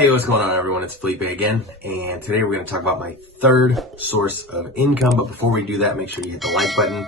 Hey, what's going on everyone? It's Felipe again, and today we're going to talk about my third source of income. But before we do that, make sure you hit the like button,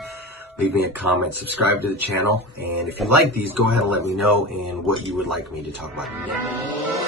leave me a comment, subscribe to the channel, and if you like these, go ahead and let me know and what you would like me to talk about next.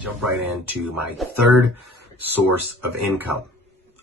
Jump right into my third source of income.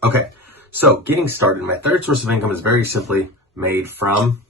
Okay, so getting started, my third source of income is very simply made from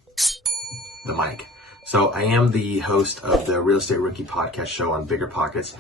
the mic. So I am the host of the Real Estate Rookie podcast show on Bigger Pockets.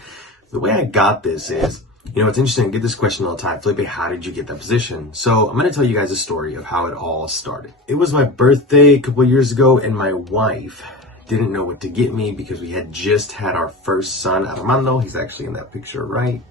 The way I got this is, it's interesting, I get this question all the time. Felipe, how did you get that position? So I'm going to tell you guys a story of how it all started. It was my birthday a couple of years ago, and my wife didn't know what to get me because we had just had our first son, Armando. He's actually in that picture right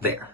there.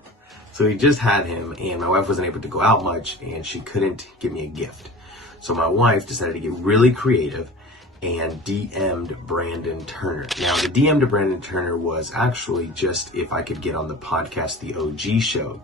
So we just had him, and my wife wasn't able to go out much, and she couldn't give me a gift. So my wife decided to get really creative and DM'd Brandon Turner. Now, the DM to Brandon Turner was actually just if I could get on the podcast, The OG Show.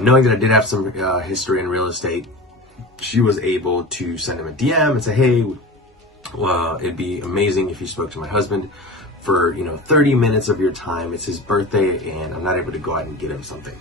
Knowing that I did have some history in real estate, she was able to send him a DM and say, hey, it'd be amazing if you spoke to my husband for 30 minutes of your time. It's his birthday and I'm not able to go out and get him something.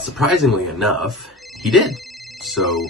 Surprisingly enough, he did. So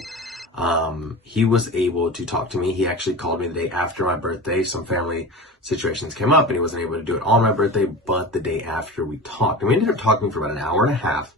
he was able to talk to me. He actually called me the day after my birthday. Some family situations came up and he wasn't able to do it on my birthday, but the day after we talked. And we ended up talking for about an hour and a half.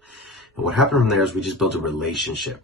And what happened from there is we just built a relationship.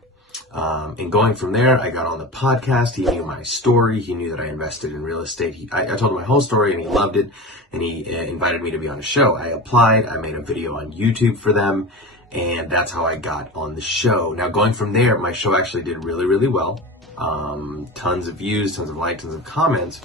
And going from there, I got on the podcast. He knew my story. He knew that I invested in real estate. I told him my whole story and he loved it. And he invited me to be on a show. I applied. I made a video on YouTube for them. And that's how I got on the show. Now, going from there, my show actually did really, really well. Tons of views, tons of likes, tons of comments.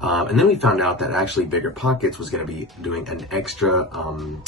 And then we found out that actually Bigger Pockets was going to be doing an extra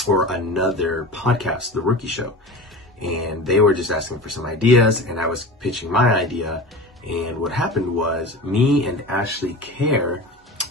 or another podcast, The Rookie Show. And they were just asking for some ideas, and I was pitching my idea. And what happened was me and Ashley Kerr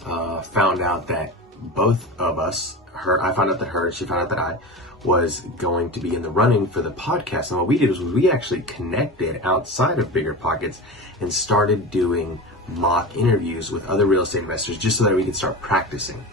found out that both of us, I found out that her, she found out that I was going to be in the running for the podcast. And what we did was we actually connected outside of Bigger Pockets and started doing mock interviews with other real estate investors just so that we could start practicing.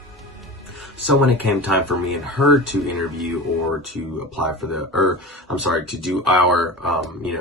So when it came time for me and her to interview or to apply for to do our,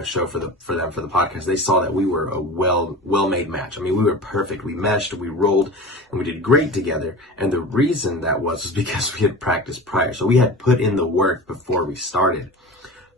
show for them for the podcast, they saw that we were a well-made match. I mean, we were perfect. We meshed, we rolled, and we did great together. And the reason that was because we had practiced prior. So we had put in the work before we started.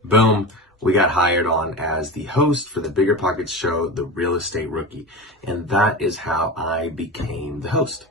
Boom. We got hired on as the host for the Bigger Pockets show, The Real Estate Rookie. And that is how I became the host.